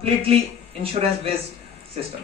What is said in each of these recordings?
Completely insurance based system.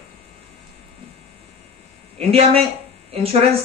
India में insurance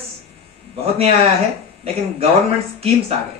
बहुत नहीं आया है, लेकिन गवर्नमेंट स्कीम्स आ गए।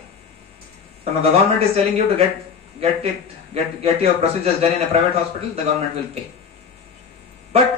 So now the government is telling you to get your procedures done in a private hospital, the government will pay. But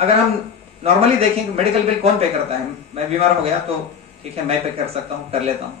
अगर हम normally देखें कि मेडिकल बिल कौन पे करता है? मैं बीमार हो गया तो ठीक है, मैं पे कर सकता हूँ, कर लेता हूँ।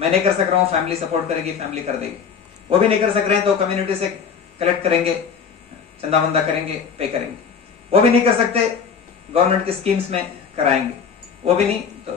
मैं नहीं कर सक रहा हूँ, फैमिली सपोर्ट करेगी, फैमिली कर देगी। वो भी नहीं कर सक रहे हैं तो कम्युनिटी से कलेक्ट करेंगे, चंदा वंदा करेंगे, पे करेंगे। वो भी नहीं कर सकते, गवर्नमेंट की स्कीम्स में कराएंगे। वो भी नहीं तो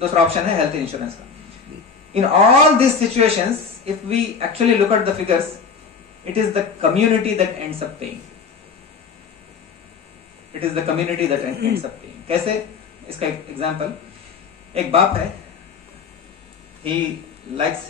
दूसरा ऑप्शन है हेल्थ इंश्योरेंस का। In all these situations, if we actually look at the figures, it is the community that ends up paying. It is the community that ends up paying. कैसे? इसका एक एग्जाम्पल, एक बाप है, he likes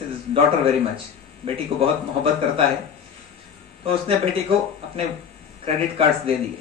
his daughter very much. बेटी को बहुत मोहब्बत करता है, तो उसने बेटी को अपने क्रेडिट कार्ड्स दे दिए।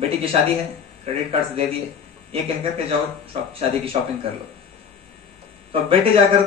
बेटी की शादी है, क्रेडिट कार्ड्स दे दिए, ये कहकर के जाओ शादी की शॉपिंग कर लो। तो बेटे जाकर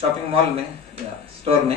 शॉपिंग मॉल में या स्टोर में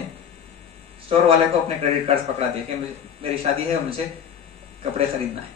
स्टोर वाले को अपने क्रेडिट कार्ड्स पकड़ा दिए कि मेरी शादी है और मुझे कपड़े खरीदना है।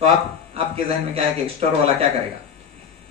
तो आपके जहन में क्या है कि स्टोर वाला क्या करेगा?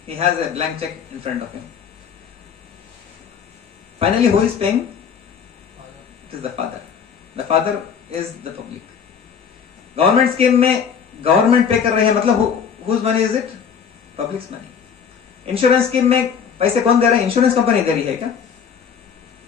He has a blank check in front of him. Finally, who is paying? It is the father. The father is the public. Government scheme में गवर्नमेंट पे कर रही है, मतलब whose money is it? Public's money. Insurance scheme में पैसे कौन दे रहा है? इंश्योरेंस कंपनी दे रही है क्या?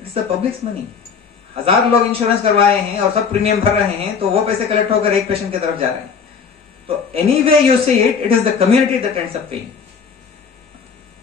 It's the publics money. 1000 लोग इंश्योरेंस करवाए हैं और सब प्रीमियम भर रहे हैं, तो वो पैसे कलेक्ट होकर एक पेशेंट की तरफ जा रहे हैं। तो anyway you see it is the community that ends up paying.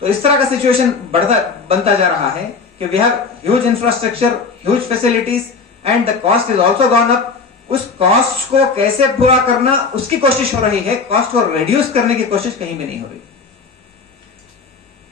तो इस तरह का सिचुएशन बनता जा रहा है कि we have huge infrastructure, huge facilities and the cost is also gone up. उस कॉस्ट को कैसे पूरा करना उसकी कोशिश हो रही है, कॉस्ट को रिड्यूस करने की कोशिश कहीं भी नहीं हो रही।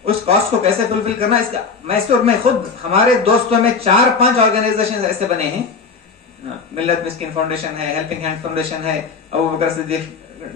उस कॉस्ट को कैसे फुलफिल करना, इसका मैं खुद हमारे दोस्तों में 4-5 ऑर्गेनाइजेशन ऐसे बने हैं। मिल्लत मिस्किन फाउंडेशन है, हेल्पिंग हैंड फाउंडेशन है, अबू बकर सिद्दीक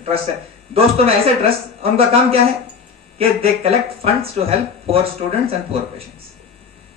ट्रस्ट है। दोस्तों में ऐसे ट्रस्ट, उनका काम क्या है कि they collect funds to help poor students and poor patients.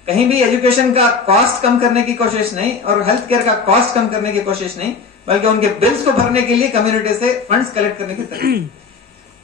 कहीं भी एजुकेशन का कॉस्ट कम करने की कोशिश नहीं और हेल्थ केयर का कॉस्ट कम करने की कोशिश नहीं, बल्कि उनके बिल्स को भरने के लिए कम्युनिटी से फंड्स कलेक्ट करने की तरीके।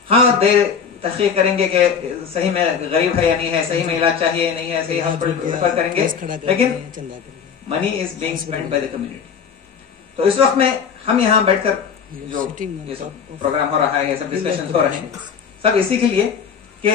हाँ, दे तहकीक करेंगे कि सही में गरीब है या नहीं है, सही में इलाज चाहिए या नहीं है, सही हॉस्पिटल रेफर करेंगे, लेकिन money is being spent by the community. तो इस वक्त में हम यहाँ बैठकर जो ये सब प्रोग्राम हो रहा है, ये सब डिस्कशन हो रहे हैं, सब इसी के लिए कि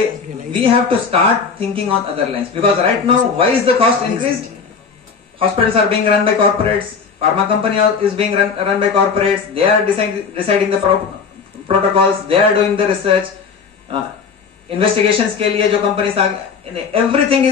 we have to start thinking on other lines, because right now why is the cost increased? Hospitals are being run by corporates, pharma company is being run by corporates, they are deciding the protocols, they are doing the research, investigations के लिए जो companies आ गए, everything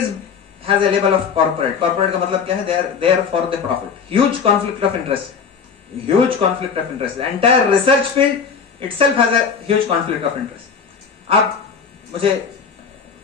has a level of corporate. Corporate का मतलब क्या है? They are there for the profit. Huge conflict of interest, huge conflict of interest. Entire research field itself has a huge conflict of interest. आप मुझे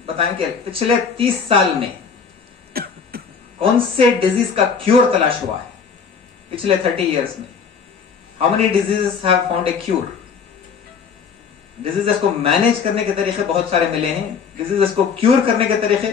बताएं कि पिछले 30 साल में कौन से डिजीज का क्यूर तलाश हुआ है? पिछले 30 इयर्स में how many diseases have found a cure? Diseases को मैनेज करने के तरीके बहुत सारे मिले हैं, डिजीजेस को क्यूर करने के तरीके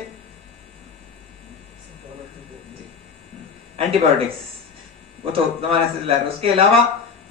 एंटीबायोटिक्स वो तो जमाने से चला रहे। उसके अलावा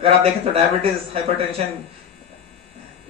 अगर आप देखें तो डायबिटीज, हाइपरटेंशन,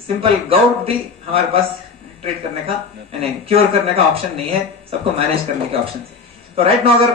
सिंपल गाउट भी हमारे पास ट्रीट करने का यानी क्योर करने का ऑप्शन नहीं है, सबको मैनेज करने के ऑप्शन है। तो राइट नाउ अगर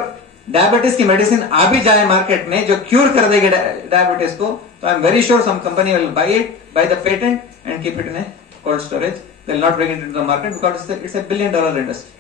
डायबिटीज की मेडिसिन आ भी जाए मार्केट में जो क्यूर कर देगी डायबिटीज को, तो I am very sure some company will buy it, buy the patent and keep it in a cold storage. They will not bring it into the market because it's a $1 billion industry.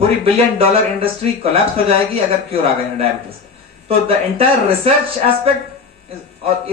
पूरी $1 billion industry collapse हो जाएगी अगर cure आ गया diabetes का। तो the entire research aspect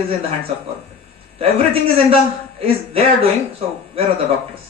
is in the hands of corporate. So everything is they are doing. So where are the doctors?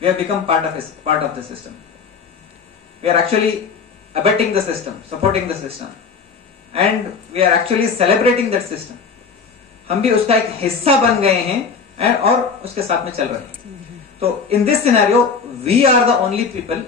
We have become part of the system. We are actually abetting the system, supporting the system, and we are actually celebrating that system. हम भी उसका एक हिस्सा बन गए हैं और उसके साथ में चल रहे हैं। तो in this scenario we are the only people,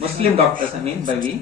Muslim doctors, I mean by we,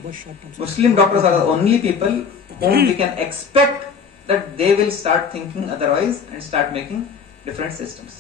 Muslim doctors are the only people whom we can expect that they will start thinking otherwise and start making different systems.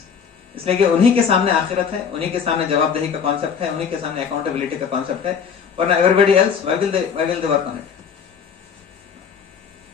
इसलिए कि उन्हीं के सामने आखिरत है, उन्हीं के सामने जवाबदेही का कॉन्सेप्ट है, उन्हीं के सामने अकाउंटेबिलिटी का कॉन्सेप्ट है, वरना everybody else why will they work on it?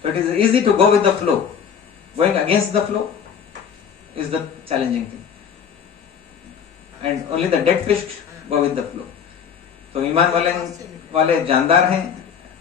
So it is easy to go with the flow. Going against the flow is the challenging thing. And only the dead fish go with the flow. तो ईमान वाले जानदार हैं,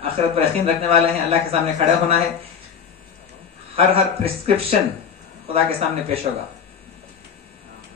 आखिरत पर यकीन रखने वाले हैं, अल्लाह के सामने खड़े होना है, हर प्रिस्क्रिप्शन खुदा के सामने पेश होगा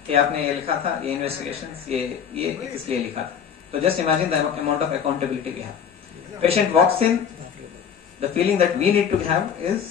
कि आपने ये लिखा था, ये इन्वेस्टिगेशंस, ये किस लिए लिखा था. तो just imagine the amount of accountability we have. Patient walks in, the feeling that we need to have is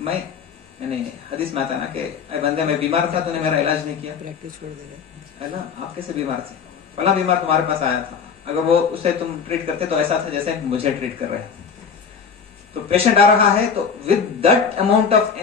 मैंने हदीस में आता ना कि अरे बंदे मैं बीमार था, तूने मेरा इलाज नहीं किया. प्रैक्टिस छोड़ देगा. अल्लाह आप कैसे बीमार थे? फला बीमार तुम्हारे पास आया था, अगर वो उसे तुम ट्रीट करते तो ऐसा था जैसे मुझे ट्रीट कर रहे हैं. तो पेशेंट आ रहा है तो with that amount of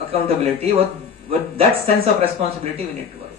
accountability, with that sense of responsibility we need to work.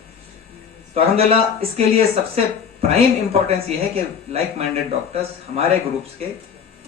तो अल्हम्दुलिल्लाह इसके लिए सबसे प्राइम इंपॉर्टेंस ये है कि लाइक माइंडेड डॉक्टर्स हमारे ग्रुप्स के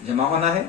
जमा होना है.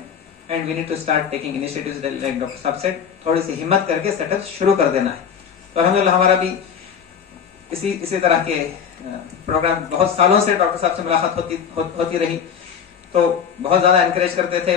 And we need to start taking initiatives like doctor साहब सेड, थोड़ी सी हिम्मत करके सेटअप शुरू कर देना है. तो अल्हम्दुलिल्लाह हमारा भी इसी तरह के प्रोग्राम बहुत सालों से डॉक्टर साहब से मुलाकात होती रही, तो बहुत ज्यादा एनकरेज करते थे.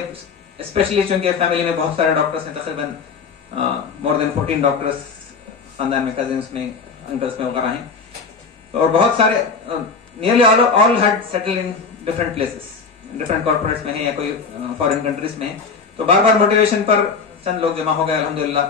स्पेशली चूंकि फैमिली में बहुत सारे डॉक्टर्स हैं, तकरीबन मोर देन 14 डॉक्टर्स खानदान में, कजिन्स में, अंकल्स में वगैरह हैं. और बहुत सारे nearly all had settle in different places, different corporates में है या कोई फॉरेन कंट्रीज में है. तो बार बार मोटिवेशन पर चंद लोग जमा हो गए. अल्हम्दुलिल्लाह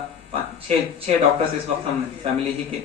6 डॉक्टर्स इस वक्त हम फैमिली ही के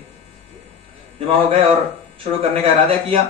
जमा हो गए और शुरू करने का इरादा किया.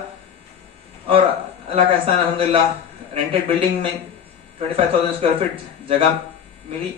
और अल्लाह का एहसान, अल्हम्दुलिल्लाह रेंटेड बिल्डिंग में 25,000 स्क्वायर फीट जगह मिली.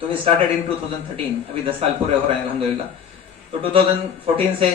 तो वी स्टार्टेड इन 2013. अभी 10 साल पूरे हो रहे हैं अल्हम्दुलिल्लाह. तो 2014 से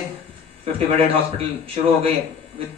50 बेडेड हॉस्पिटल शुरू हो गई विद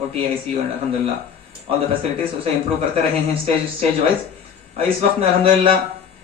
ओटी, आईसीयू एंड अल्हम्दुलिल्लाह ऑल द फैसिलिटीज. उसे इंप्रूव करते रहे हैं स्टेज वाइज. इस वक्त में अल्हम्दुलिल्लाह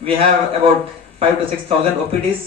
we have about 5 to 6,000 OPDs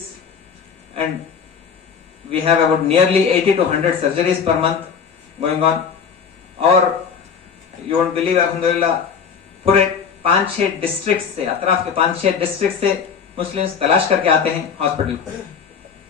and we have about nearly 80 to 100 surgeries per month going on. और you won't believe alhamdulillah पूरे 5-6 डिस्ट्रिक्ट से, अतराफ के 5-6 डिस्ट्रिक्ट से मुस्लिम्स तलाश करके आते हैं हॉस्पिटल को.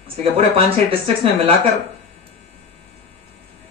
इसलिए पूरे 5-6 डिस्ट्रिक्ट में मिलाकर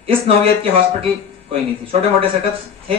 इस नौवियत की हॉस्पिटल कोई नहीं थी. छोटे मोटे सेटअप्स थे.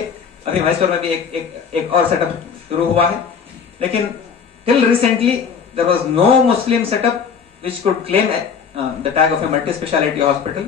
अभी मैसूर में भी एक और सेटअप शुरू हुआ है, लेकिन till recently there was no Muslim setup which could claim the tag of a multi-speciality hospital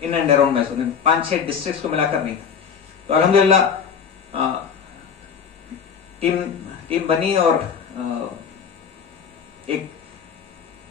in and around Mysore. 5-6 districts को मिलाकर नहीं था. तो अल्हम्दुलिल्लाह टीम बनी और एक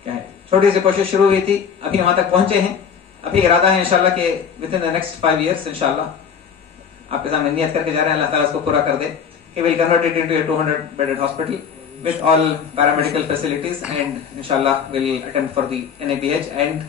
क्या है छोटी सी कोशिश शुरू हुई थी. अभी वहां तक पहुंचे हैं. अभी इरादा है इंशाल्लाह के with in the next 5 years इंशाल्लाह आपके सामने नियत करके जा रहे हैं, अल्लाह ताला उसको पूरा कर दे कि will convert it into A 200 bedded hospital with all paramedical facilities, and inshallah will attempt for the NABH and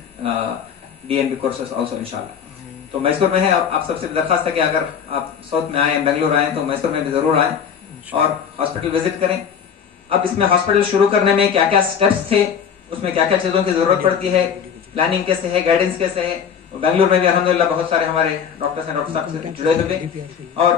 DNB courses also inshallah. तो मैसूर में है. आप सबसे दरखास्त है कि अगर आप साउथ में आए, बेंगलुरु आए, तो मैसूर में भी जरूर आए और हॉस्पिटल विजिट करें. अब इसमें हॉस्पिटल शुरू करने में क्या क्या स्टेप्स थे, उसमें क्या क्या चीजों की जरूरत पड़ती है, प्लानिंग कैसे है, गाइडेंस कैसे है. बेंगलुरु में भी अल्हम्दुलिल्लाह बहुत सारे हमारे डॉक्टर्स हैं, डॉक्टर साहब से जुड़े हुए. और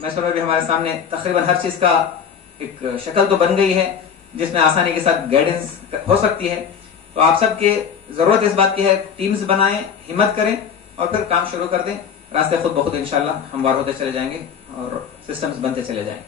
मैसूर में भी हमारे सामने तकरीबन हर चीज का एक शक्ल तो बन गई है जिसमें आसानी के साथ गाइडेंस हो सकती है. तो आप सबके जरूरत इस बात की है, टीम्स बनाएं, हिम्मत करें और फिर काम शुरू कर दें. रास्ते खुद बहुत इंशाल्लाह हमवार होते चले जाएंगे और सिस्टम्स बनते चले जाएंगे.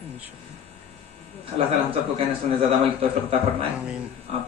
अल्लाह ताला हम सबको कहने सुनने ज्यादा अमल की तौफीक अता फरमाए. आप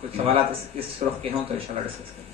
कुछ सवाल इस रुख के हों तो इंशाल्लाह डिस्कस करें.